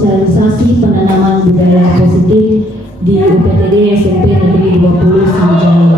sosialisasi penanaman budaya positif di UPTD SMP Negeri 20 Sinjai.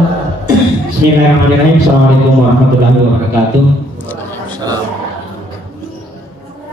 Bismillahirrahmanirrahim. Assalamualaikum warahmatullahi wabarakatuh.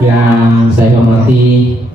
Yang saya hormati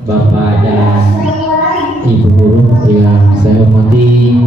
Bapak dan Ibu guru, yang saya hormati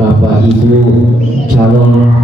Bapak Ibu calon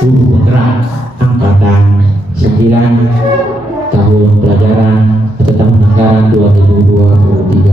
guru penggerak angkatan 9 tahun pelajaran atau tahun anggaran 2023.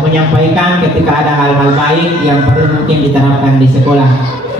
Menyampaikan ketika ada hal-hal baik yang perlu mungkin diterapkan di sekolah,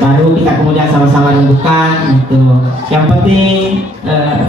baru kita kemudian sama-sama rembukan itu. Yang penting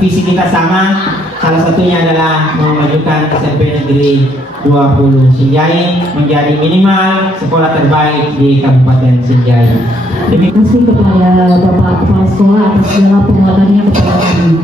visi kita sama, salah satunya adalah memajukan SMP Negeri 20 Sinjai menjadi minimal sekolah terbaik di Kabupaten Sinjai. Terima kasih kepada Bapak Kepala Sekolah atas segala penguatannya kepada kami.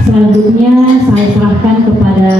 Selanjutnya saya serahkan kepada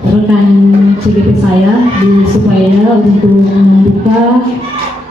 rekan CGP saya di Supaida untuk membuka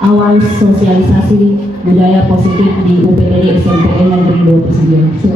awal sosialisasi budaya positif di UPTD SMP Negeri 29.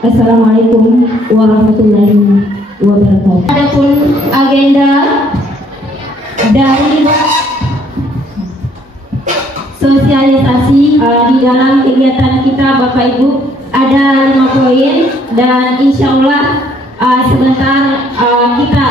Assalamualaikum warahmatullahi wabarakatuh. Adapun agenda dari sosialisasi di dalam kegiatan kita Bapak Ibu ada 5 poin, dan insya Allah sebentar kita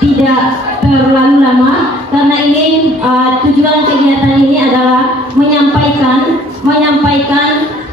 tidak terlalu lama karena ini tujuan kegiatan ini adalah menyampaikan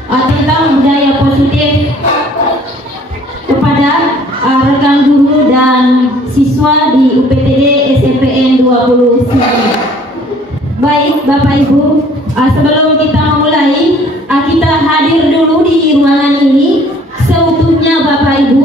tentang budaya positif kepada rekan guru dan siswa di UPTD SMPN 20 Sinjai. Baik Bapak Ibu, sebelum kita memulai, kita hadir dulu di ruangan ini seutuhnya Bapak Ibu.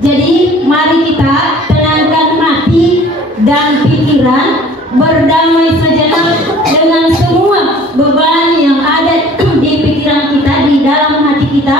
Jadi mari kita tenangkan hati dan pikiran, berdamai sejenak dengan semua beban yang ada di pikiran kita, di dalam hati kita,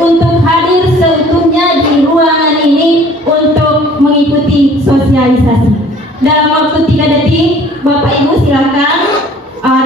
untuk hadir seutuhnya di ruangan ini untuk mengikuti sosialisasi. Dalam waktu 3 detik, Bapak Ibu silakan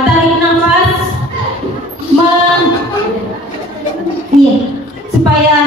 tarik nafas, supaya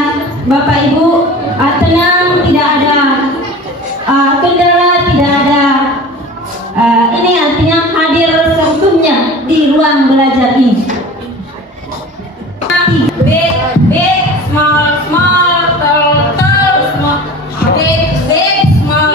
Bapak Ibu tenang, tidak ada kendala, tidak ada ini artinya hadir seutuhnya di ruang belajar ini. Big small tall small, big small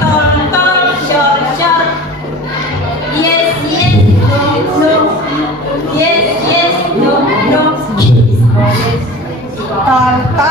tall short yes no.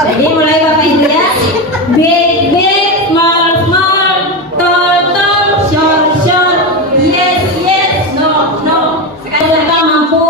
Jadi mulai Bapak Ibu ya. Big small tall short yes no. Sekarang kita mampu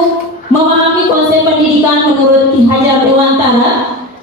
memahami konsep pendidikan menurut Ki Hajar Dewantara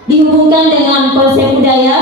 dihubungkan dengan konsep budaya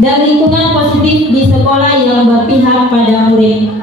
dan lingkungan positif di sekolah yang berpihak pada murid.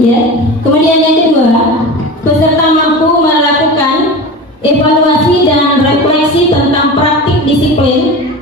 Ya. Kemudian yang kedua, peserta mampu melakukan evaluasi dan refleksi tentang praktik disiplin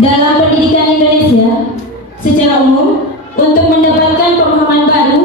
dalam pendidikan Indonesia secara umum untuk mendapatkan pemahaman baru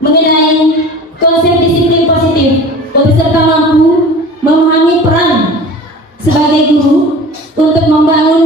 mengenai konsep disiplin positif. Peserta mampu memahami peran sebagai guru untuk membangun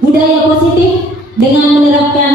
budaya positif dengan menerapkan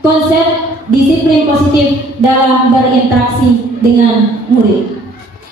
konsep disiplin positif dalam berinteraksi dengan murid.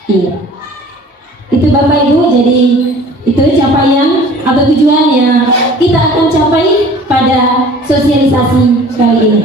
Iya. Itu Bapak Ibu, jadi itu capaian atau tujuan yang kita akan capai pada sosialisasi kali ini.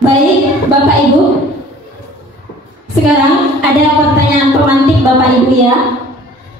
Baik Bapak Ibu, sekarang ada pertanyaan pemantik Bapak Ibu ya.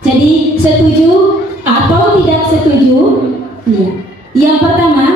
Jadi setuju atau tidak setuju? Ya. Yang pertama,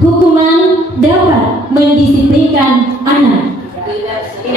hukuman dapat mendisiplinkan anak.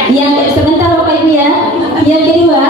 Yang sebentar Bapak Ibu ya. Yang kedua,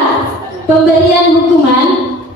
pemberian hukuman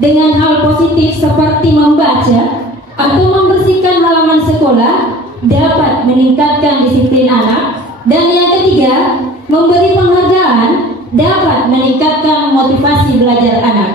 dengan hal positif seperti membaca atau membersihkan halaman sekolah dapat meningkatkan disiplin anak. Dan yang ketiga, memberi penghargaan dapat meningkatkan motivasi belajar anak.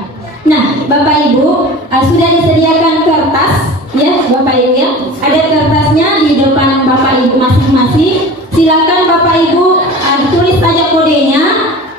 Nah, Bapak Ibu sudah disediakan kertas ya Bapak Ibu ya. Ada kertasnya di depan Bapak Ibu masing-masing. Silakan Bapak Ibu tulis saja kodenya.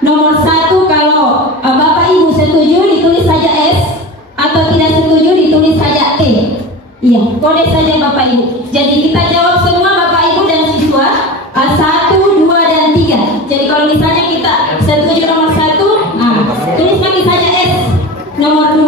Nomor 1 kalau Bapak Ibu setuju ditulis saja S, atau tidak setuju ditulis saja T. Iya, kode saja Bapak Ibu. Jadi kita jawab semua Bapak Ibu dan siswa 1, 2, dan 3. Jadi kalau misalnya kita setuju nomor 1, tulis lagi saja S. Nomor 2,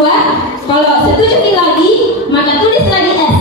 kalau setuju lagi, maka tulis lagi S.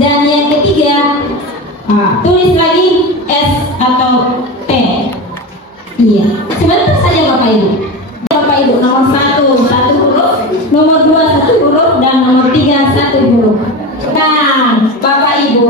Dan yang ketiga, tulis lagi S atau T. Iya, sebentar saja Bapak Ibu. Bapak Ibu, nomor 1 1 huruf, nomor 2 1 huruf, dan nomor 3 1 huruf. Nah, Bapak Ibu,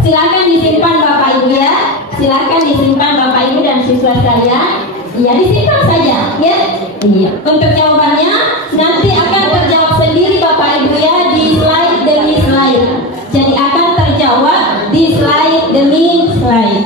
silakan disimpan Bapak Ibu ya. Silakan disimpan Bapak Ibu dan siswa saya. Iya, disimpan saja ya. Iya. Untuk jawabannya nanti akan terjawab sendiri Bapak Ibu ya di slide demi slide. Jadi akan terjawab di slide demi slide.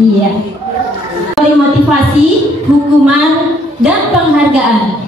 Iya. Motivasi, hukuman, dan penghargaan.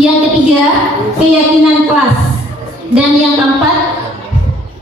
Yang ketiga, keyakinan kelas. Dan yang keempat,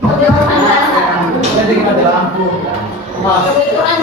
kebutuhan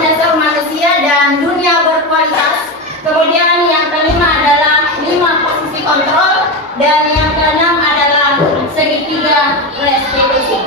dasar manusia dan dunia berkualitas. Kemudian yang kelima adalah 5 posisi kontrol, dan yang keenam adalah segitiga restitusi.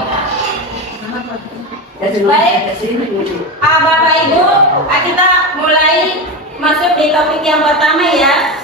Baik, Bapak Ibu, kita mulai masuk di topik yang pertama ya.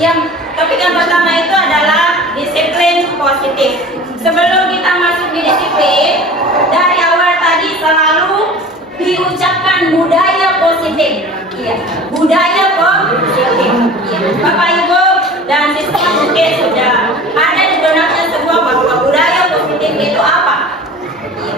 Yang topik yang pertama itu adalah disiplin positif. Sebelum kita masuk di disiplin, dari awal tadi selalu diucapkan budaya positif. Iya, budaya positif. Iya. Bapak Ibu dan siswa mungkin sudah ada di benaknya semua bahwa budaya positif itu apa. Iya.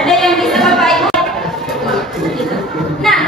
Ada yang bisa Bapak Ibu? Nah,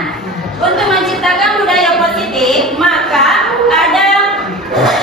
untuk menciptakan budaya positif, maka ada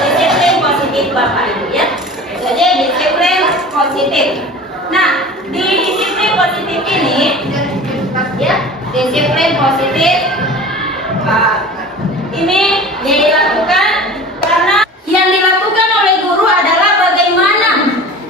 disiplin positif Bapak Ibu ya. Jadi disiplin positif. Nah, di disiplin positif ini, ya, disiplin positif ini dilakukan karena yang dilakukan oleh guru adalah bagaimana,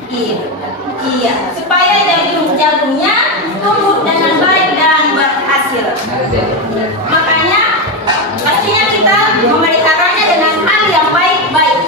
iya, supaya jagung-jagungnya tumbuh dengan baik dan berhasil. Makanya pastinya kita memeliharanya dengan hal yang baik-baik.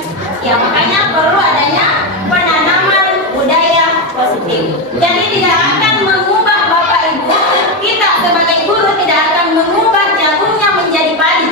Ya, makanya perlu adanya penanaman budaya positif. Jadi tidak akan mengubah Bapak Ibu, kita sebagai guru tidak akan mengubah jagungnya menjadi padi.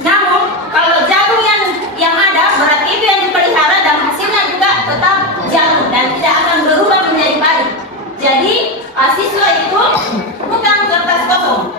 Namun kalau jagung yang ada berarti itu yang dipelihara dan hasilnya juga tetap jagung dan tidak akan berubah menjadi padi. Jadi siswa itu bukan kertas kosong,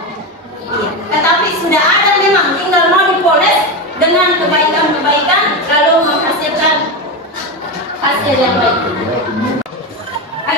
tetapi sudah ada memang, tinggal mau dipoles dengan kebaikan-kebaikan lalu menghasilkan hasil yang baik.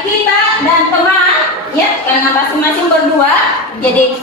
Kita dan teman ya, karena masing-masing berdua, jadi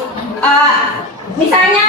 misalnya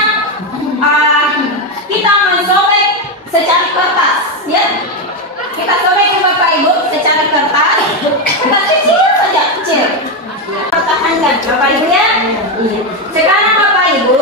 kita mensobek secari kertas ya, kita sobek ke Bapak Ibu secari kertas, kertas kecil saja, kecil, pertahankan Bapak Ibu ya. Sekarang Bapak Ibu,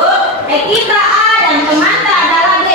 kita A dan teman adalah B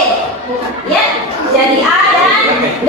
ya, jadi A dan B.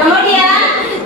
Kemudian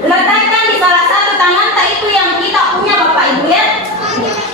letakkan di salah satu tangan itu yang kita punya Bapak Ibu ya,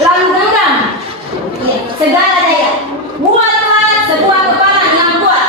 lalu genggam ya, segala daya, buatlah sebuah kepalan yang kuat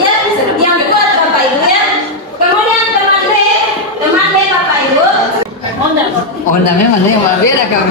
ya, yang kuat Bapak Ibu ya. Kemudian teman B Bapak Ibu, Onda memang yang beda kan.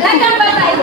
letakkan Bapak Ibu.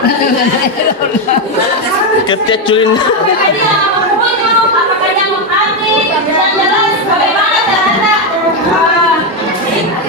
Keteculin. Apakah dia membunuh, apakah dia menghati, yang jelas bagaimana caranya,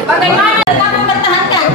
bagaimana kita mempertahankan.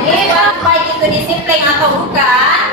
Itu baik itu disiplin atau bukan,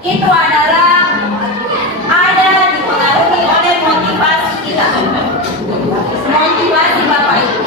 itu adalah ada dipengaruhi oleh motivasi kita, motivasi Bapak Ibu.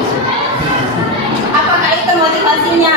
Apakah itu motivasinya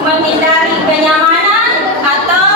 menghindari kenyamanan atau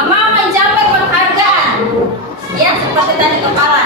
mau mencapai penghargaan ya, seperti tadi kepala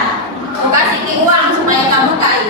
mau kasih uang supaya kamu kaya,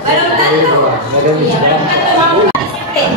belum tentu ya, belum tentu mau disiplin.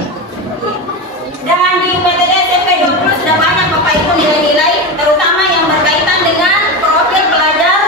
Dan di PTD SMP 20 sudah banyak Bapak Ibu nilai-nilai, terutama yang berkaitan dengan profil pelajar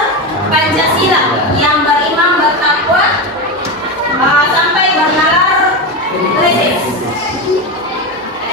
Pancasila yang beriman bertakwa sampai bernalar kritis.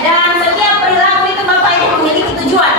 Dan setiap perilaku itu Bapak Ibu memiliki tujuan,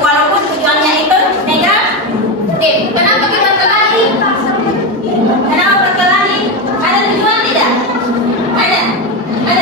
walaupun tujuannya itu negatif. Kenapa kita berkelahi? Kenapa berkelahi? Ada tujuan tidak? Ada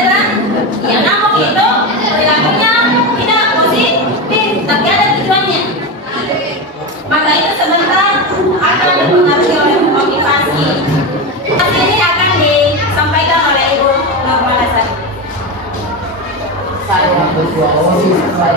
Terima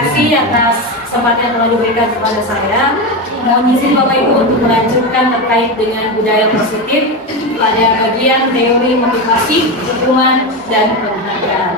kasih atas kesempatan yang telah diberikan kepada saya. Mohon izin Bapak Ibu untuk melanjutkan terkait dengan budaya positif pada bagian teori motivasi, hukuman, dan penghargaan.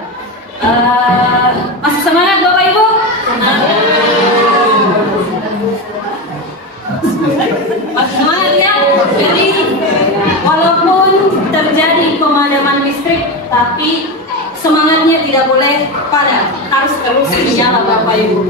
Masih semangat Bapak Ibu? Masih semangat ya? Jadi walaupun terjadi pemadaman listrik, tapi semangatnya tidak boleh padam, harus terus menyala Bapak Ibu.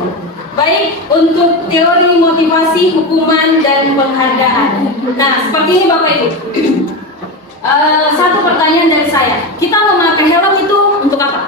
Baik, untuk teori motivasi, hukuman, dan penghargaan. Nah, seperti ini Bapak Ibu. Satu pertanyaan dari saya. Kita memakai helm itu untuk apa?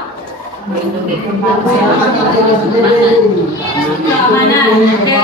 Keamanan. Oke.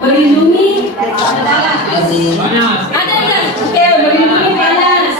Melindungi ada nggak? Oke, melindungi panas.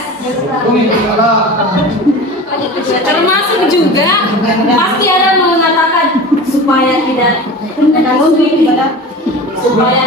Termasuk juga pasti ada mengatakan supaya tidak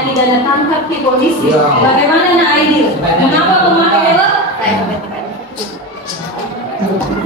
ditangkap di polisi. Bagaimana nak Aidil? Mengapa memakai helm?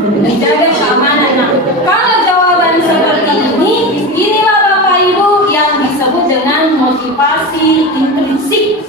Menjaga keamanan. Nah, kalau jawaban seperti ini, inilah Bapak Ibu yang disebut dengan motivasi intrinsik.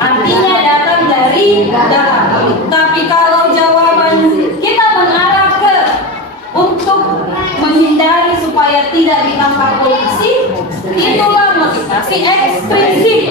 Artinya datang dari dalam. Tapi kalau jawaban kita mengarah ke untuk menghindari supaya tidak ditangkap polisi, itulah motivasi ekstrinsik.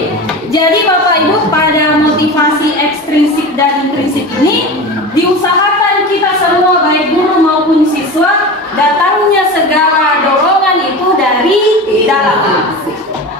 Jadi Bapak Ibu, pada motivasi ekstrinsik dan intrinsik ini diusahakan kita semua, baik guru maupun siswa, datangnya segala dorongan itu dari dalam,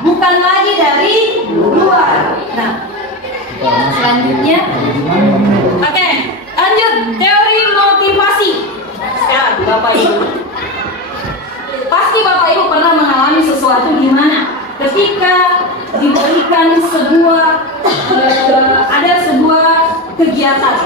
bukan lagi dari luar. Nah, selanjutnya, oke, lanjut teori motivasi. Sekarang Bapak Ibu, pasti Bapak Ibu pernah mengalami sesuatu di mana ketika diberikan ada sebuah kegiatan.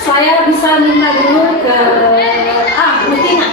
Saya bisa minta dulu ke Butina.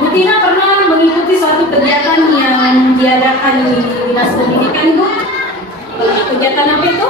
Butina pernah mengikuti suatu kegiatan yang diadakan di Dinas Pendidikan itu. Kegiatan apa itu?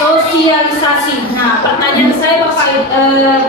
Sosialisasi. Nah, pertanyaan saya Bapak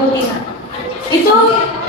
Butina, itu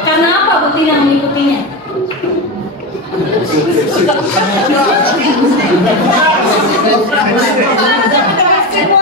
karena apa Butina mengikutinya?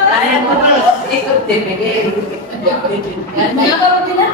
Saya ikut DPD. Kenapa Butina?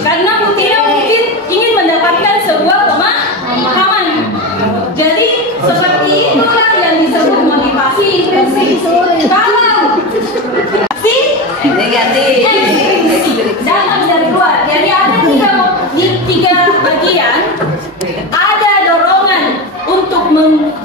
Karena Butina mungkin ingin mendapatkan sebuah pemahaman. Jadi seperti itulah yang disebut motivasi intrinsik. Kalau negatif datang dari luar. Jadi ada tiga bagian. Ada dorongan untuk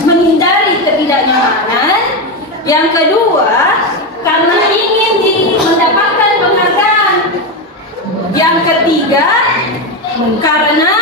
menghindari ketidaknyamanan. Yang kedua, karena ingin mendapatkan penghargaan. Yang ketiga, karena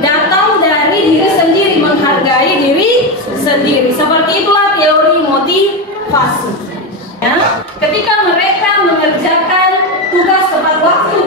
datang dari diri sendiri, menghargai diri sendiri. Seperti itulah teori motivasi. Ya, ketika mereka mengerjakan tugas tepat waktu,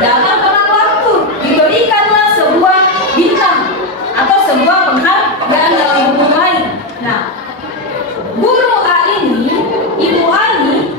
datang tepat waktu, diberikanlah sebuah bintang atau sebuah penghargaan dalam bentuk lain. Nah, guru A ini, Ibu Ani,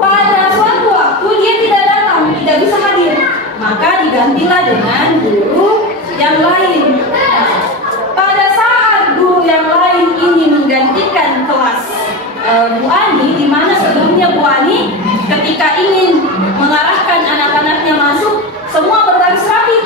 pada suatu waktu dia tidak datang, tidak bisa hadir, maka digantilah dengan guru yang lain. Nah, pada saat guru yang lain ini menggantikan kelas Bu Ani, di mana sebelumnya Bu Ani ketika ingin mengarahkan anak-anaknya masuk, semua berbaris rapi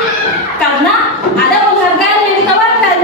karena ada penghargaan yang ditawarkan.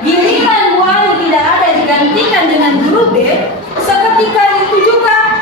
Giliran Bu Ani tidak ada, digantikan dengan guru B, seketika itu juga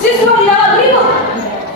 siswa di dalam ribut,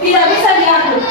tidak bisa diatur.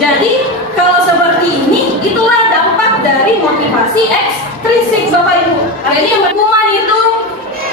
Jadi kalau seperti ini, itulah dampak dari motivasi ekstrinsik Bapak Ibu. Jadi yang hukuman itu,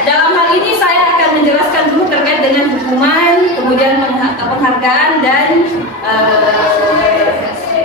dalam hal ini saya akan menjelaskan dulu terkait dengan hukuman, kemudian penghargaan dan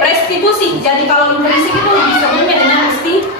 restitusi. Jadi kalau intrinsik itu disebutnya dengan restitusi.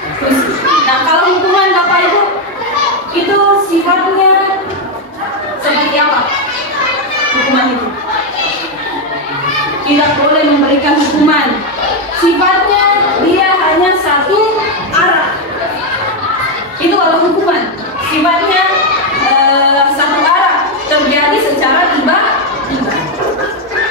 Nah, kalau hukuman Bapak Ibu itu sifatnya seperti apa? Hukuman itu tidak boleh memberikan hukuman. Sifatnya dia hanya satu arah. Itu kalau hukuman sifatnya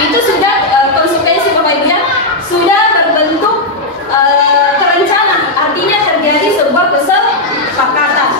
itu sudah konsekuensi Bapak Ibu ya, sudah berbentuk terencana, artinya terjadi sebuah kesepakatan,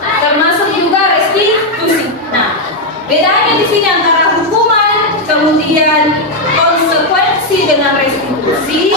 termasuk juga restitusi. Nah, bedanya di sini antara hukuman kemudian konsekuensi dengan restitusi,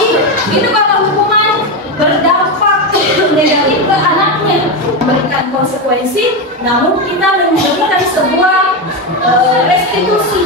itu kalau hukuman berdampak negatif ke anaknya, memberikan konsekuensi, namun kita memberikan sebuah restitusi.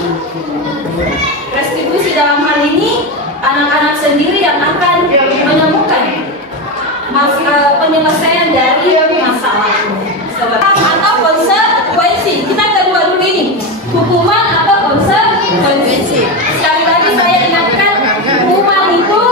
Restitusi dalam hal ini anak-anak sendiri yang akan menemukan penyelesaian dari masalah atau konsekuensi. Kita kedua dulu ini, hukuman atau konsekuensi. Sekali lagi saya ingatkan, hukuman itu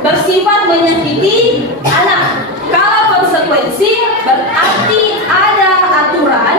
bersifat menyakiti anak. Kalau konsekuensi berarti ada aturan,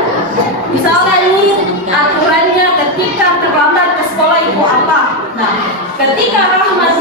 misalnya ini aturannya ketika terlambat ke sekolah itu apa. Nah, ketika Rahmat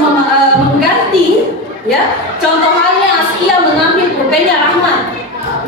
mengganti, ya, contoh halnya Askia mengambil pulpennya Rahmat.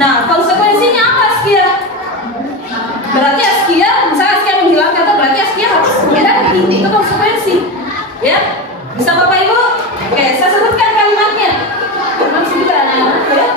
Nah, konsekuensinya apa Askia? Berarti Askia, misalnya Askia menghilangkan, berarti Askia harus mengganti. Itu konsekuensi, ya. Bisa Bapak Ibu? Oke, saya sebutkan kalimatnya. Masih juga anak-anak, ya.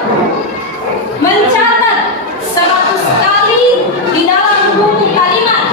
Mencatat 100 kali di dalam buku kalimat,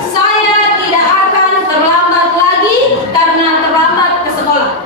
saya tidak akan terlambat lagi karena terlambat ke sekolah.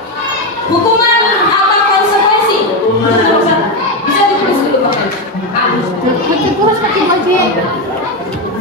Hukuman atau konsekuensi? Bisa ditulis dulu Bapak. Terus pakai baju.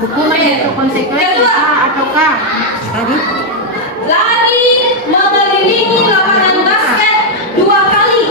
Hukuman atau konsekuensi ataukah tadi? Lari mengelilingi lapangan basket 2 kali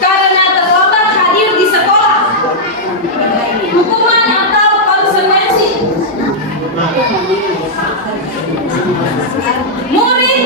karena terlambat hadir di sekolah. Hukuman atau konsekuensi? Murid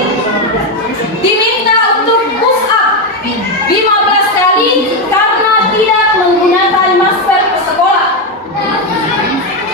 diminta untuk push up 15 kali karena tidak menggunakan masker ke sekolah.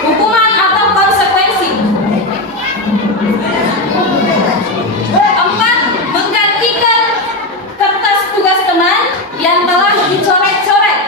Hukuman atau konsekuensi? 4. Menggantikan kertas tugas teman yang telah dicoret-coret.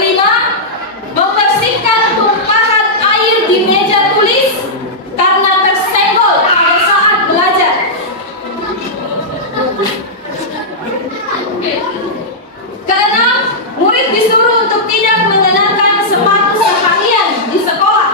5. Membersihkan tumpahan air di meja tulis karena tersenggol pada saat belajar. 6. Murid disuruh untuk tidak mengenakan sepatu seharian di sekolah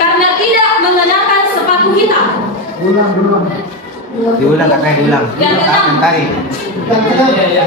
karena tidak mengenakan sepatu hitam. Diulang kakak, diulang. Yang keenam,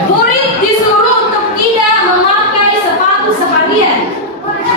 murid disuruh untuk tidak memakai sepatu seharian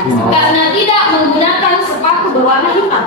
karena tidak menggunakan sepatu berwarna hitam.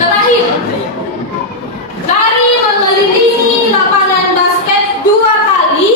Terakhir, lari mengelilingi lapangan basket 2 kali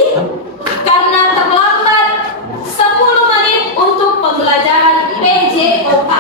karena terlambat 10 menit untuk pembelajaran PJOK.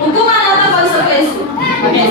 Hukuman atau konsekuensi? Oke,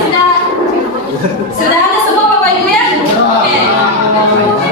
sudah ada semua Bapak Ibu ya? Oke.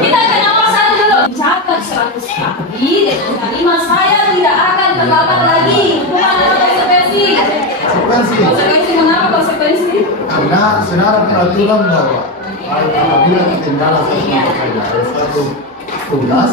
Kita ke nomor 1 dulu. Catat 100 kali dengan kalimat saya tidak akan terlambat lagi. Hukuman atau konsekuensi? Konsekuensi mengapa konsekuensi? Karena secara peraturan bahwa apabila ketinggalan satu tugas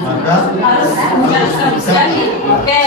maka harus lagi. Oke,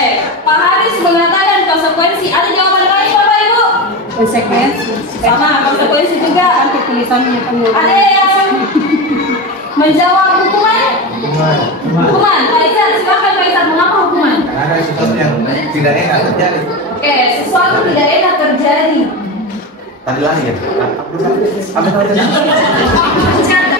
Pak Haris mengatakan konsekuensi. Ada jawaban lain Bapak Ibu? Konsekuensi Sama konsekuensi juga. nanti tulisannya Ada yang menjawab hukuman? Hukuman. Pak Isan, silakan Pak Isan. Mengapa hukuman? ada sesuatu yang tidak enak terjadi. Oke, sesuatu tidak enak terjadi. Tadi lahir.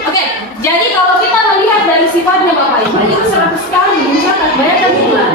Oke, jadi kalau kita melihat dari sifatnya Bapak Ibu, itu 100 kali mencatat, bayangkan pula.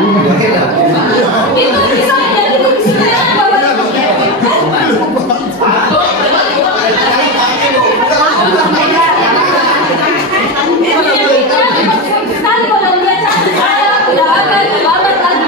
Itu bisa menjadi kesulitan Bapak Ibu. Sekali kalau dia catat, saya tidak akan terlambat lagi.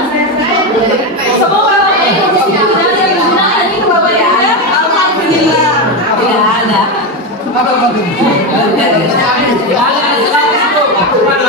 Semoga Bapak Ibu tidak ada yang menggunakan itu Bapak Ibu ya. Alhamdulillah. tidak ada.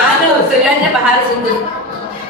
Aduh, sebenarnya Pak Haris untuk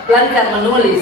lancar menulis.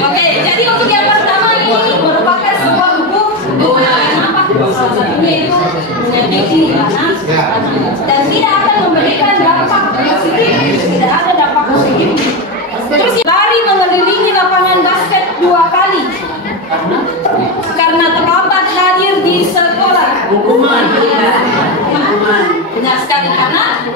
Oke, jadi untuk yang pertama ini merupakan sebuah hukum salah satunya itu menyakiti anak dan tidak akan memberikan dampak positif, tidak ada dampak positif. Terus lari mengelilingi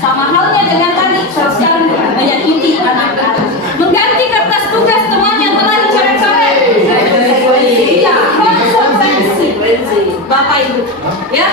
Sama halnya dengan tadi, sosial menyakiti anak-anak. Mengganti kertas tugas teman yang telah dicoret-coret. Iya, konsekuensi. Bapak Ibu, ya.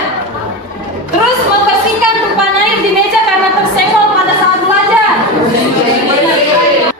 Terus membersihkan tumpahan air di meja karena tersenggol pada saat belajar.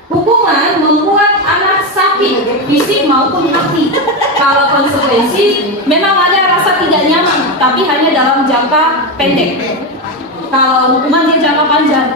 Hukuman membuat anak sakit, fisik maupun hati. Kalau konsekuensi, memang ada rasa tidak nyaman, tapi hanya dalam jangka pendek. Kalau hukuman dia jangka panjang.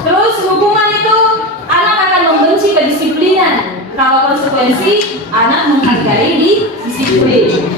Terus hukuman itu anak akan membenci kedisiplinan. Kalau konsekuensi, anak menghargai disiplin.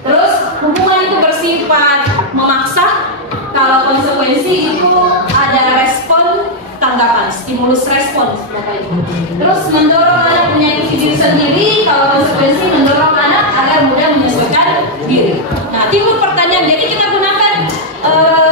Terus hukuman itu bersifat memaksa. Kalau konsekuensi itu ada respon tanggapan, stimulus respons, Bapak Ibu. Terus mendorong anak menyakiti diri sendiri. Kalau konsekuensi mendorong anak agar mudah menyesuaikan diri. Nah, timbul pertanyaan. Jadi kita gunakan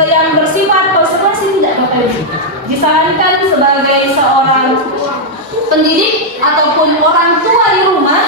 yang bersifat konsekuensi tidak, Bapak Ibu. Disarankan sebagai seorang pendidik ataupun orang tua di rumah,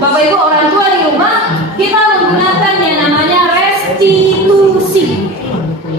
Bapak Ibu orang tua di rumah, kita menggunakan yang namanya restitusi.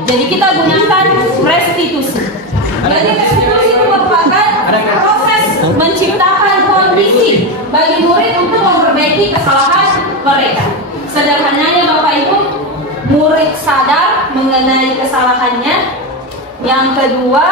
Jadi kita gunakan restitusi. Jadi restitusi itu merupakan proses menciptakan kondisi bagi murid untuk memperbaiki kesalahan mereka. Sederhananya Bapak Ibu, murid sadar mengenai kesalahannya. Yang kedua,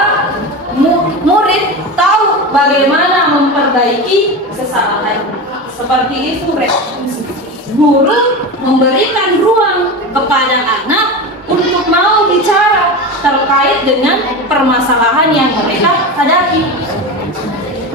murid tahu bagaimana memperbaiki kesalahan. Seperti itu restitusi. Guru memberikan ruang kepada anak untuk mau bicara terkait dengan permasalahan yang mereka hadapi.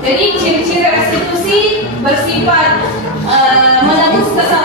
Jadi ciri-ciri restitusi bersifat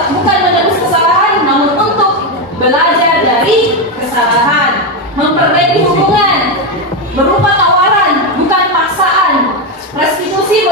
bukan menebus kesalahan, namun untuk belajar dari kesalahan. Memperbaiki hubungan berupa tawaran, bukan paksaan. Restitusi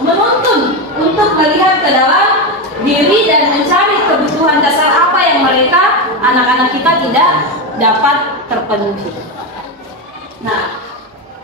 menuntun untuk melihat ke dalam diri dan mencari kebutuhan dasar apa yang mereka, anak-anak kita tidak dapat terpenuhi. Nah,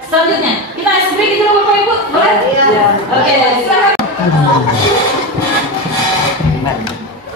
selanjutnya kita ice break dulu Bapak Ibu, boleh? Oke, silakan.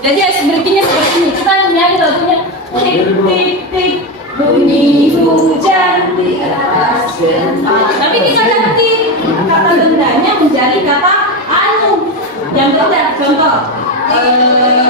Jadi ice breakingnya seperti ini. Kita nyanyi lagunya tik tik tik bunyi hujan di atas genteng. Tapi kita ganti kata bendanya menjadi kata anu. Yang benda, contoh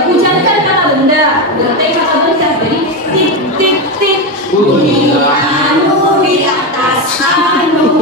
hujan kan kata benda, genteng kata benda. Jadi tik tik tik bunyi anu di atas anu.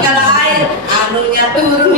Kalau air anunya turun.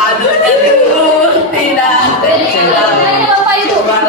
Anunya turun tidak terjelas. Bapak Ibu, kan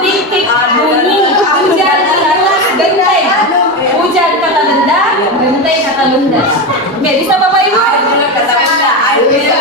titik bunyi hujan di atas genteng. Hujan kata benda, genteng kata benda. Oke, bisa Bapak Ibu? Air kata benda, air bisa.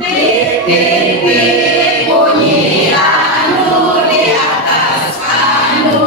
Tik tik tik bunyi anu di atas anu.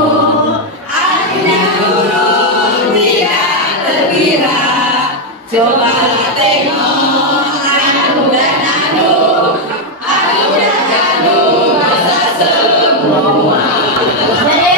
Anunya turun tidak terkira. Coba tengok anu dan anu. Anu dan anu masa semua. Jadi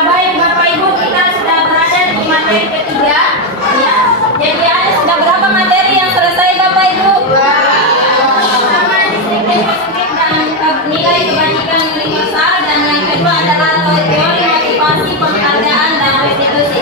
baik Bapak Ibu, kita sudah berada di materi ketiga. Ya. Jadi ada sudah berapa materi yang selesai Bapak Ibu? Pertama disiplin dan nilai kebajikan universal, dan yang kedua adalah teori motivasi, penghargaan dan restitusi.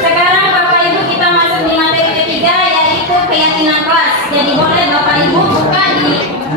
Sekarang Bapak Ibu kita masuk di materi ketiga, yaitu keyakinan kelas. Jadi boleh Bapak Ibu buka di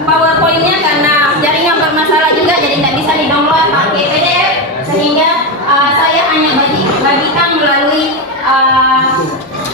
PowerPoint-nya karena jaringan bermasalah juga, jadi tidak bisa di-download pakai PDF, sehingga saya hanya bagikan melalui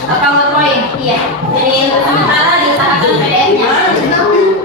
PowerPoint. Iya. Jadi untuk sementara diusahakan PDF-nya.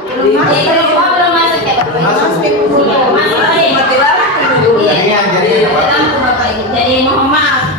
Belum masuk ya Bapak Ibu? Masuk tadi. Iya. Dalam Bapak Ibu. Jadi mohon maaf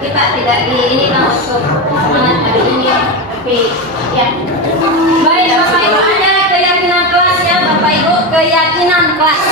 kita tidak di ini untuk semangat hari ini, tapi ya. Baik Bapak Ibu, ada keyakinan kelas ya Bapak Ibu, keyakinan kelas.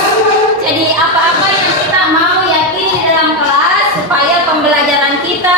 Jadi apa-apa yang kita mau yakini dalam kelas supaya pembelajaran kita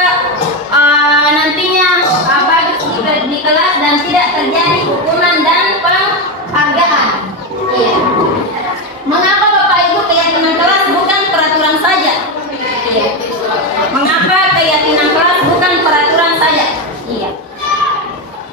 nantinya bagus di kelas dan tidak terjadi hukuman dan penghargaan. Iya. Mengapa Bapak Ibu keyakinan kelas bukan peraturan saja? Iya. Mengapa keyakinan kelas bukan peraturan saja? Iya.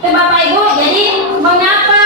Bapak Ibu, jadi mengapa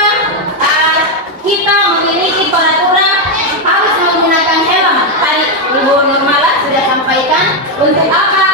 Untuk apa?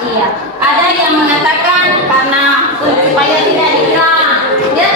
Iya. Ada yang mengatakan karena supaya tidak hilang. Ya.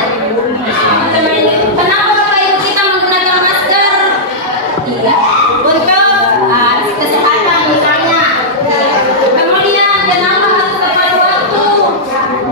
Kenapa Bapak Ibu kita menggunakan masker? Iya. Untuk kesehatan misalnya. Kemudian kenapa harus tepat waktu?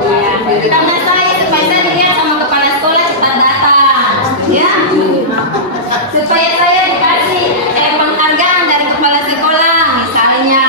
Iya. Karena supaya saya dilihat sama kepala sekolah cepat datang. Ya. Supaya saya dikasih penghargaan dari kepala sekolah misalnya.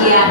Iya.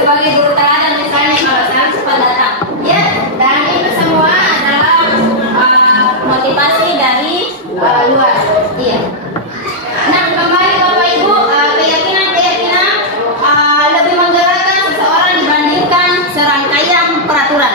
Sebagai guru teladan misalnya kalau saya cepat datang. Ya. Dan itu semua adalah motivasi dari luar. Iya. Nah, kembali Bapak Ibu, keyakinan-keyakinan lebih menggerakkan seseorang dibandingkan serangkaian peraturan.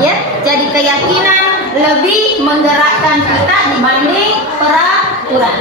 Ya, jadi keyakinan lebih menggerakkan kita dibanding peraturan.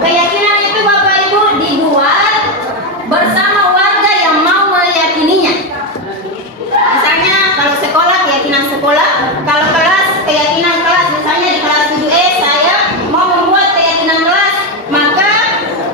Keyakinan itu Bapak Ibu dibuat bersama warga yang mau meyakininya. Misalnya kalau sekolah, keyakinan sekolah, kalau kelas, keyakinan kelas. Misalnya di kelas 7E saya mau membuat keyakinan kelas, maka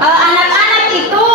anak-anak itu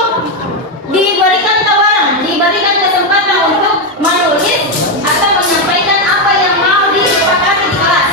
diberikan tawaran, diberikan kesempatan untuk menulis atau menyampaikan apa yang mau disepakati di kelas.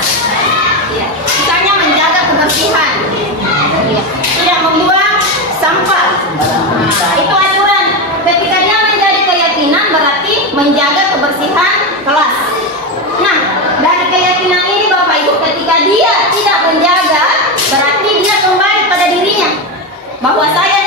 Ya. Misalnya menjaga kebersihan, ya. Tidak membuang sampah. Nah, itu aturan. Ketika dia menjadi keyakinan berarti menjaga kebersihan kelas. Nah, dari keyakinan ini Bapak Ibu, ketika dia tidak menjaga, berarti dia kembali pada dirinya bahwa saya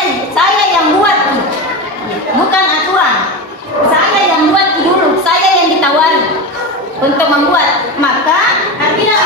yang buat, bukan aturan. Saya yang buat dulu, saya yang ditawari untuk membuat. Maka tidak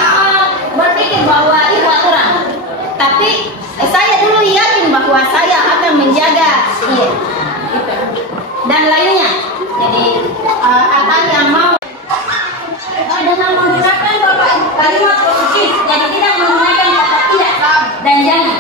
berpikir bahwa itu aturan, tapi saya dulu yakin bahwa saya akan menjaga, iya, gitu. Dan lainnya. Jadi hal-hal yang mau dengan menggunakan Bapak Ibu kalimat positif, jadi tidak menggunakan kata tidak dan jangan.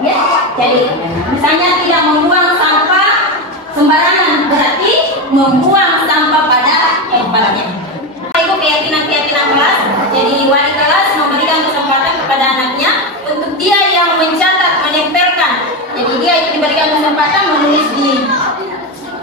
Ya, jadi misalnya tidak membuang sampah sembarangan berarti membuang sampah pada tempatnya. Itu keyakinan-keyakinan kelas. Jadi wali kelas memberikan kesempatan kepada anaknya untuk dia yang mencatat, menempelkan. Jadi dia itu diberikan kesempatan menulis di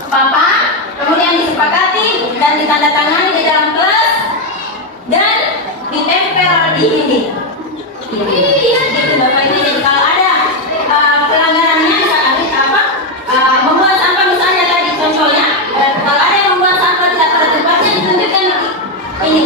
papan, kemudian disepakati dan ditandatangani di dalam kelas dan ditempel di dinding. Iya, gitu Bapak Ibu. Jadi kalau ada pelanggarannya misalnya membuang sampah misalnya tadi contohnya, kalau ada yang membuang sampah tidak pada tempatnya ditunjukkan ini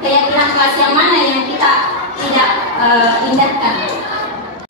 keyakinan kelas yang mana yang kita tidak indahkan.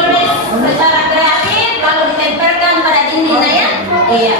Tulis secara kreatif lalu ditempelkan pada dinding ya. Iya.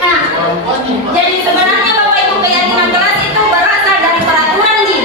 Nah, jadi sebenarnya Bapak Ibu keyakinan kelas itu berasal dari peraturan nih.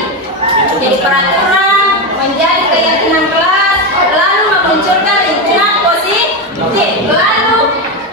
Jadi peraturan menjadi keyakinan kelas, lalu memunculkan lingkungan positif, lalu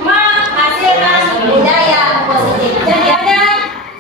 menghasilkan budaya positif. Jadi ada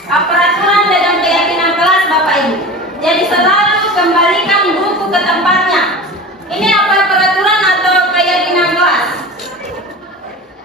peraturan dalam keyakinan kelas Bapak Ibu. Jadi selalu kembalikan buku ke tempatnya. Ini apa peraturan atau keyakinan kelas?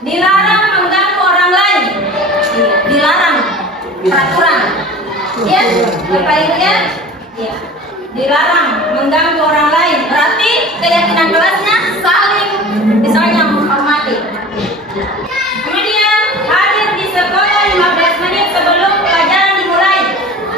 Dilarang mengganggu orang lain. Dilarang peraturan. Ya, Bapak Ibu ya. Ya. Dilarang mengganggu orang lain. Berarti keyakinan kelasnya saling misalnya menghormati. Kemudian hadir di sekolah 15 menit sebelum pelajaran dimulai.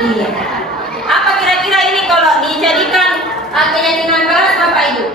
Iya. Apa kira-kira ini kalau dijadikan keyakinan kelas Bapak Ibu?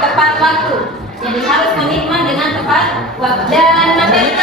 Tepat waktu. Jadi harus komitmen dengan tepat waktu. Dan materi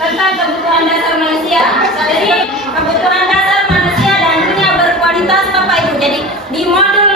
tentang kebutuhan dasar manusia. Jadi kebutuhan dasar manusia dan dunia berkualitas Bapak Ibu. Jadi di modul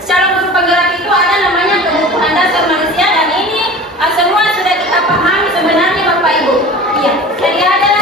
secara khusus penggerak itu ada namanya kebutuhan dasar manusia dan ini semua sudah kita pahami sebenarnya Bapak Ibu. Iya. Jadi ada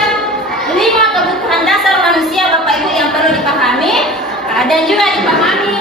5 kebutuhan dasar manusia Bapak Ibu yang perlu dipahami dan juga dipahami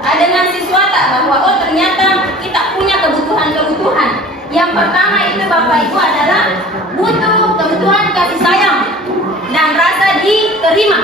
dengan siswa bahwa oh ternyata kita punya kebutuhan-kebutuhan. Yang pertama itu Bapak Ibu adalah butuh kebutuhan kasih sayang dan rasa diterima.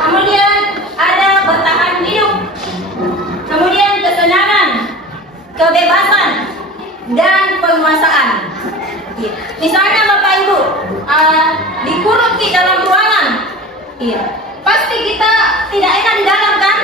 Kemudian ada bertahan hidup. Kemudian kesenangan, kebebasan dan penguasaan. Misalnya Bapak Ibu dikurung di dalam ruangan, iya, pasti kita tidak enak di dalam kan?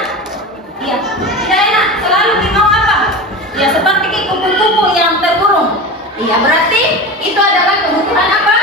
Iya, tidak enak. Selalu di bawah Iya, berarti itu adalah kebutuhan apa?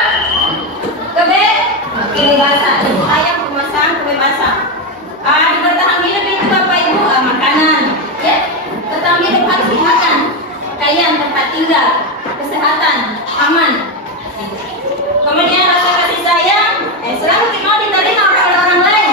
Kebebasan. Saya kebebasan. Di bertahan hidup itu Bapak Ibu, makanan, ya. Bertahan hidup harus makan, pakaian, tempat tinggal, kesehatan, aman. Kemudian rasa kasih sayang, selalu mau diterima oleh orang lain,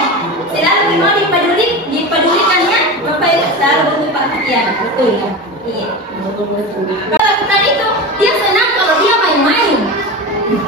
selalu mau dipedulikannya. Bapak Ibu selalu butuh perhatian, betul ya? Iya. Kalau kita itu dia senang kalau dia main-main.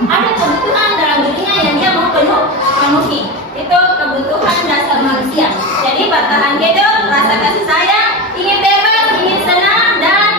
Ada kebutuhan dalam dirinya yang dia mau penuhi. Itu kebutuhan dasar manusia. Jadi bertahan hidup, rasa kasih sayang, ingin bebas, ingin senang, dan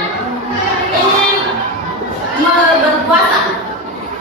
ingin berkuasa,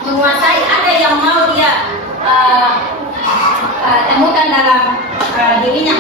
menguasai. Ada yang mau dia temukan dalam dirinya.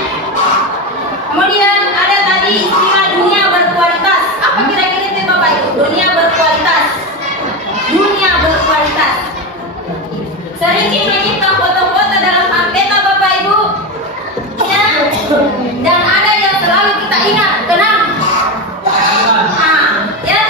Kemudian ada tadi istilah dunia berkualitas. Apa kira-kira itu Bapak Ibu? Dunia berkualitas. Dunia berkualitas. Sering menyimpan foto-foto dalam HP Bapak Ibu, ya. Dan ada yang selalu kita ingat, kenang, ya,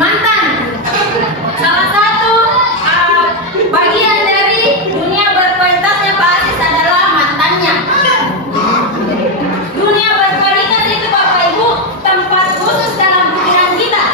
mantan. Salah satu bagian dari dunia berkualitasnya Pak Aziz adalah mantannya. Dunia berkualitas itu Bapak Ibu tempat khusus dalam pikiran kita,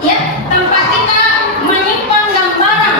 ya, tempat kita menyimpan gambaran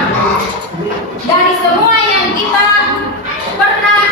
dari semua yang kita pernah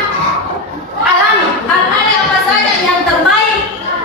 alami, hal-hal apa saja yang terbaik,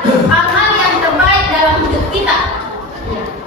hal-hal yang terbaik dalam hidup kita.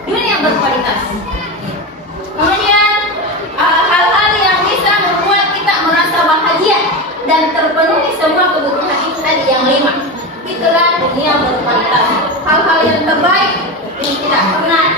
Dunia berkualitas. Kemudian hal-hal yang bisa membuat kita merasa bahagia dan terpenuhi semua kebutuhan itu tadi yang 5. Itulah dunia berkualitas. Hal-hal yang terbaik yang tidak pernah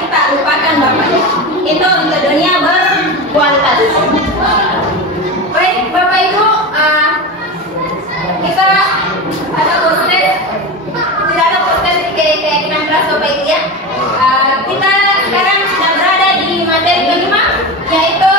kita lupakan Bapak. Itu untuk dunia berkualitas. Baik Bapak Ibu, kita ada proses, tidak ada proses keyakinan keras Bapak Ibu ya. Kita sekarang sudah berada di materi kelima, yaitu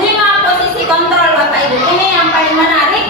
5 posisi kontrol Bapak Ibu. Ini yang paling menarik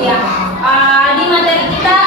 ya, di materi kita,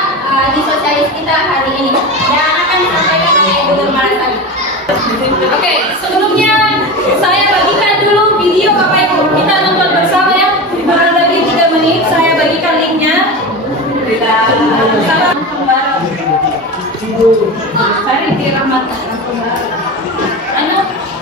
di sosialis kita hari ini, dan akan disampaikan oleh Ibu Nurmalasari. Oke, sebelumnya saya bagikan dulu video Bapak Ibu. Kita nonton bersama ya, kurang lebih 3 menit. Saya bagikan linknya. Salam kembali. Hari di rahmat.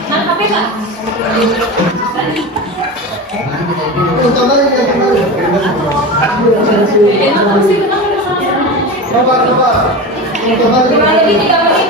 Apa Pak? Kurang lebih 3 menit.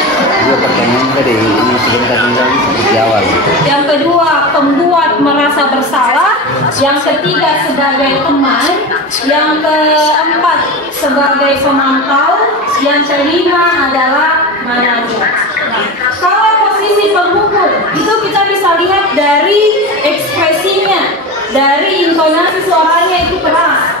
Pertanyaan tadi ini sebentar seperti awal. Yang kedua, pembuat merasa bersalah. Yang ketiga, sebagai teman. Yang keempat, sebagai pemantau. Yang kelima adalah manajer. Nah, kalau posisi pemukul itu kita bisa lihat dari ekspresinya, dari intonasi suaranya itu keras,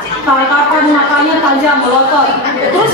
tatapan matanya tajam melotot. Terus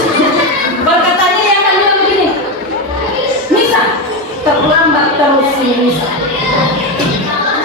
berkatanya yang akan bilang begini, Nisa, terlambat terus Nisa.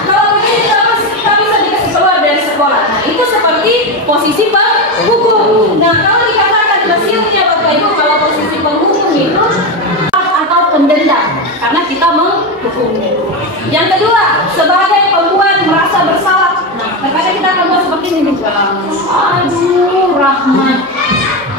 Kalau begini terus kita bisa dikasih keluar dari sekolah. Nah, itu seperti posisi penghukum. Nah, kalau dikatakan hasilnya Bapak Ibu, kalau posisi penghukum itu atau pendendam, karena kita menghukumnya. Yang kedua, sebagai pembuat merasa bersalah. Nah, terkadang kita akan buat seperti ini. Aduh, Rahmat,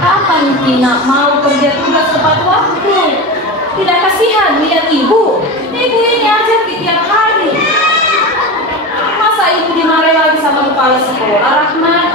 kapan Tina mau kerja tugas tepat waktu? Tidak kasihan lihat ibu ini aja tiap hari. Masa ibu dimarahi lagi sama kepala sekolah, Rahmat?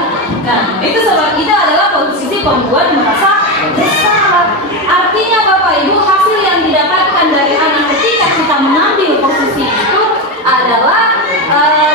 Nah, itu sebab itu adalah posisi pembuat merasa bersalah. Artinya Bapak Ibu, hasil yang didapatkan dari anak ketika kita mengambil posisi itu adalah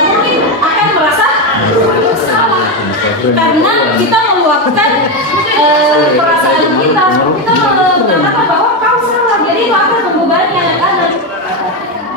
mungkin akan merasa bersalah karena kita meluapkan perasaan kita mengatakan bahwa kau salah, jadi itu akan membebani anak-anak.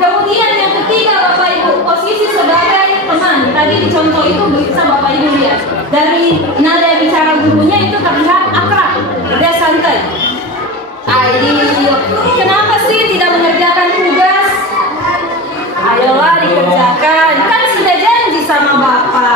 Kemudian yang ketiga Bapak Ibu, posisi sebagai teman. Tadi di contoh itu bisa Bapak Ibu lihat dari nada bicara gurunya itu terlihat akrab, dia santai. Ayo, kenapa sih tidak mengerjakan tugas? Ayolah dikerjakan, kan sudah janji sama Bapak.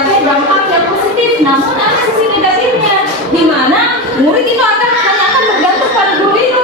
sebagai dampak yang positif, namun ada sisi negatifnya, di mana murid itu hanya akan bergantung pada guru itu.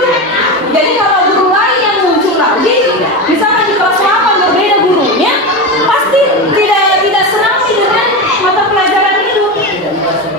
Jadi kalau guru lain yang muncul lagi, misalkan di kelas 8 berbeda gurunya, pasti tidak senang dengan mata pelajaran itu.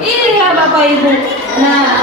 Ini ya Bapak Ibu. Nah,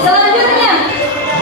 selanjutnya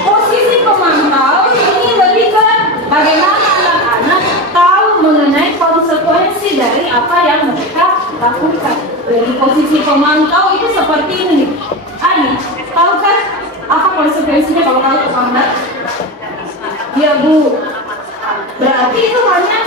posisi pemantau ini lebih ke bagaimana anak-anak tahu mengenai konsekuensi dari apa yang mereka lakukan. Jadi posisi pemantau itu seperti ini. Ani, tahu kan apa konsekuensinya kalau kamu terlambat? Ya Bu, berarti itu hanya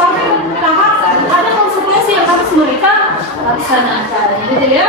sampai tahap ada konsekuensi yang harus mereka laksanakan, gitu ya.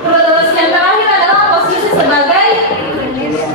Terus yang terakhir adalah posisi sebagai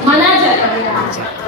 manajer.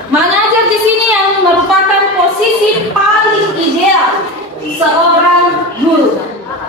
Manajer di sini yang merupakan posisi paling ideal seorang guru.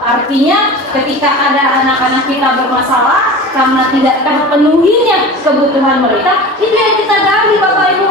Artinya ketika ada anak-anak kita bermasalah karena tidak terpenuhinya kebutuhan mereka, itu yang kita gali Bapak Ibu.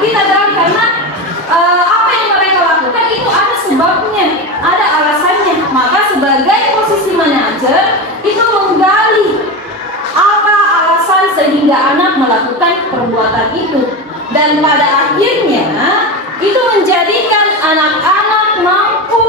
Kita gali karena apa yang mereka lakukan itu ada sebabnya, ada alasannya. Maka sebagai posisi manajer itu menggali apa alasan sehingga anak melakukan perbuatan itu, dan pada akhirnya itu menjadikan anak-anak mampu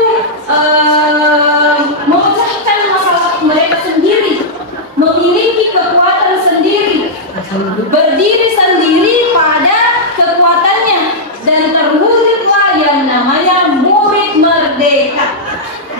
memecahkan masalah mereka sendiri, memiliki kekuatan sendiri, berdiri sendiri pada kekuatannya, dan terwujudlah yang namanya murid merdeka.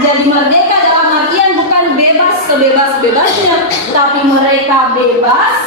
Jadi merdeka dalam artian bukan bebas sebebas-bebasnya, tapi mereka bebas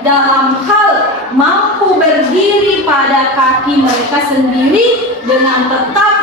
dalam hal mampu berdiri pada kaki mereka sendiri dengan tetap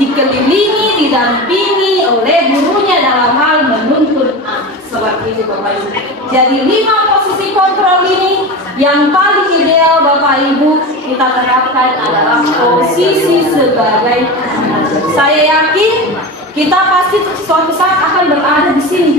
dikelilingi, didampingi oleh gurunya dalam hal menuntun anak. Seperti itu Bapak Ibu. Jadi 5 posisi kontrol ini yang paling ideal Bapak Ibu kita terapkan adalah posisi sebagai manajer. Saya yakin kita pasti suatu saat akan berada di sini.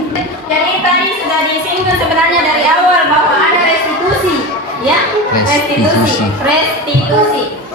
Jadi tadi sudah disinggung sebenarnya dari awal bahwa ada restitusi, ya, restitusi.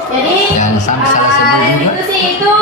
Jadi restitusi itu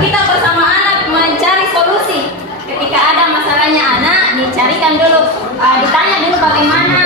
kita bersama anak mencari solusi. Ketika ada masalahnya anak, dicarikan dulu, ditanya dulu bagaimana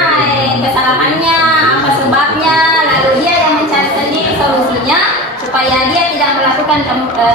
kesalahannya, apa sebabnya, lalu dia yang mencari sendiri solusinya supaya dia tidak melakukan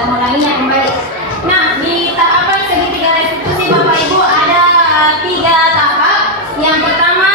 mengulanginya kembali. Nah, di tahapan segitiga restitusi Bapak Ibu ada 3 tahap. Yang pertama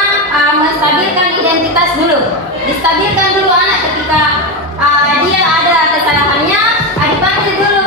menstabilkan identitas dulu. Distabilkan dulu anak ketika dia ada kesalahannya, dipanggil dulu.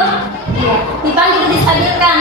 Iya, dipanggil, distabilkan.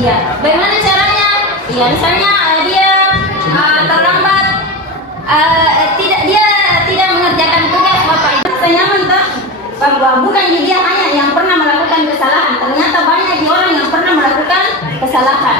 Iya. Bagaimana caranya? Iya, misalnya dia terlambat, dia tidak mengerjakan tugas Bapak Ibu. Saya nyaman tak? Bahwa bukan dia hanya yang pernah melakukan kesalahan, ternyata banyak orang yang pernah melakukan kesalahan.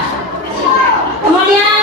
Kemudian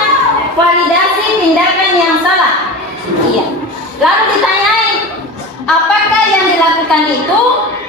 validasi tindakan yang salah. Iya. Lalu ditanyain, apakah yang dilakukan itu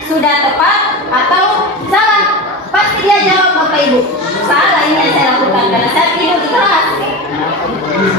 sudah tepat atau salah? Pasti dia jawab Bapak Ibu, salah ini yang saya lakukan karena saya tidur di kelas.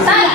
Salah.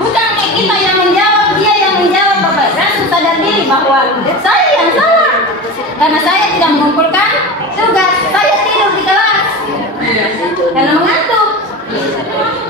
Bukan kita yang menjawab, dia yang menjawab Bapak. Saya sadar diri bahwa saya yang salah karena saya tidak mengumpulkan tugas, saya tidur di kelas karena mengantuk.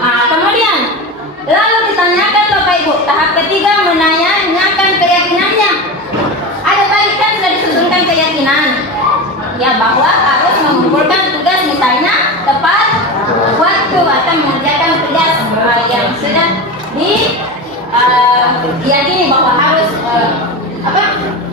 Kemudian lalu ditanyakan Bapak Ibu, tahap ketiga menanyakan keyakinannya. Ada tadi kan sudah disusunkan keyakinan, ya, bahwa harus mengumpulkan tugas misalnya tepat waktu atau mengerjakan tugas yang sudah diyakini bahwa harus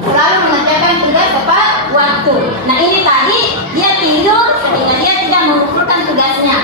selalu mengerjakan tugas tepat waktu. Nah ini tadi dia tidur sehingga dia tidak mengumpulkan tugasnya.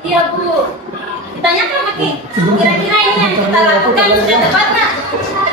Iya Bu, ditanyakan lagi, kira-kira ini yang kita lakukan sudah tepat nggak?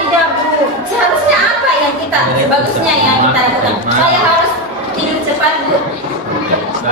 Tidak Bu, seharusnya apa yang kita bagusnya yang kita lakukan? Saya harus tidur cepat Bu,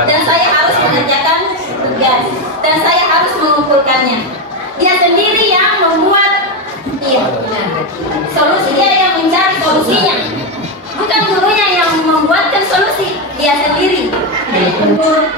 dan saya harus mengerjakan tugas, dan saya harus mengumpulkannya. Dia sendiri yang membuat solusi, dia yang mencari solusinya, bukan gurunya yang membuatkan solusi, dia sendiri.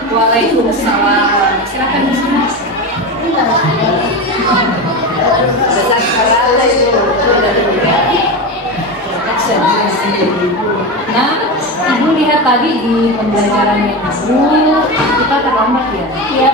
Waalaikumsalam. Silakan di sini. Nah, Ibu lihat tadi di pembelajaran yang dulu kita terlambat ya. Iya.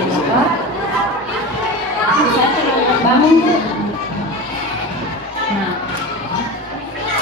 Kenapa? Saya terlambat bangun. Nah,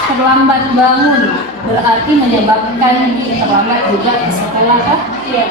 terlambat bangun berarti menyebabkan terlambat juga ke sekolah kan? Iya.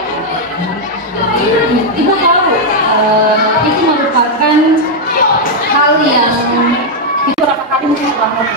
Ibu tahu itu merupakan hal yang itu berapa kali mungkin terlambat?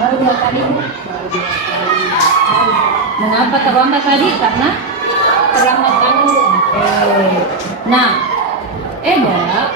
Baru 2 kali. Mengapa terlambat tadi? Karena Terlambat bangun. nah, Eda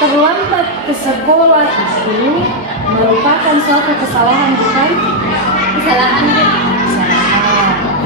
terlambat ke sekolah itu merupakan suatu kesalahan bukan? Kesalahan.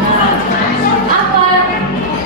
Nah, apa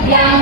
yang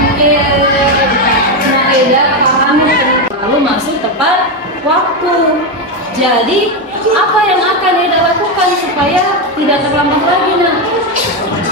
Eda pahami lalu masuk tepat waktu. Jadi apa yang akan Eda lakukan supaya tidak terlambat lagi? Nah,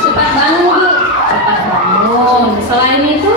Cepat bangun, Bu. cepat bangun. Selain itu,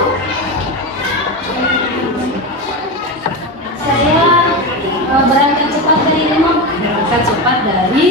Saya berangkat cepat dari rumah. berangkat cepat dari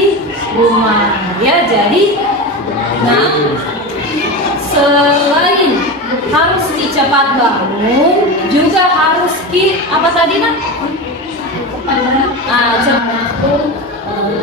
rumah. Ya, jadi, nah, selain harus cepat bangun, juga harus apa tadi nak?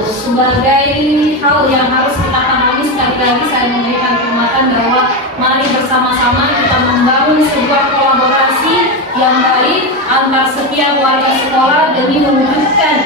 Sebagai hal yang harus kita pahami, sekali lagi saya memberikan penguatan bahwa mari bersama-sama kita membangun sebuah kolaborasi yang baik antar setiap warga sekolah demi mewujudkan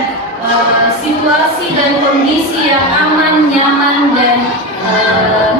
situasi dan kondisi yang aman, nyaman, dan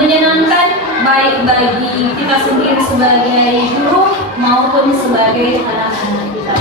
menyenangkan baik bagi kita sendiri sebagai guru maupun sebagai anak-anak kita.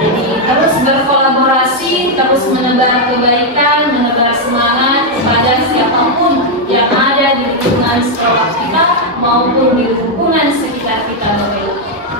Jadi terus berkolaborasi, terus menebar kebaikan, menebar semangat kepada siapapun yang ada di lingkungan sekolah kita maupun di lingkungan sekitar kita.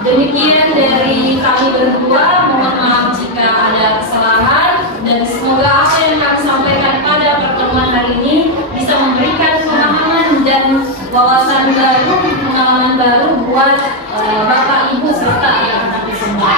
Demikian dari kami berdua, mohon maaf jika ada kesalahan dan semoga apa yang kami sampaikan pada pertemuan hari ini bisa memberikan pemahaman dan wawasan baru, pengalaman baru buat Bapak Ibu serta anak-anak semua.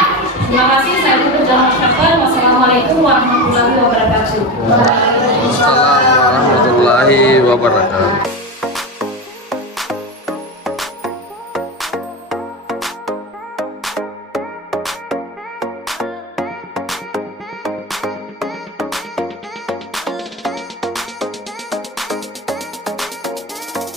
Terima kasih, saya tutup dengan ucapan wassalamualaikum warahmatullahi wabarakatuh. Waalaikumsalam warahmatullahi wabarakatuh.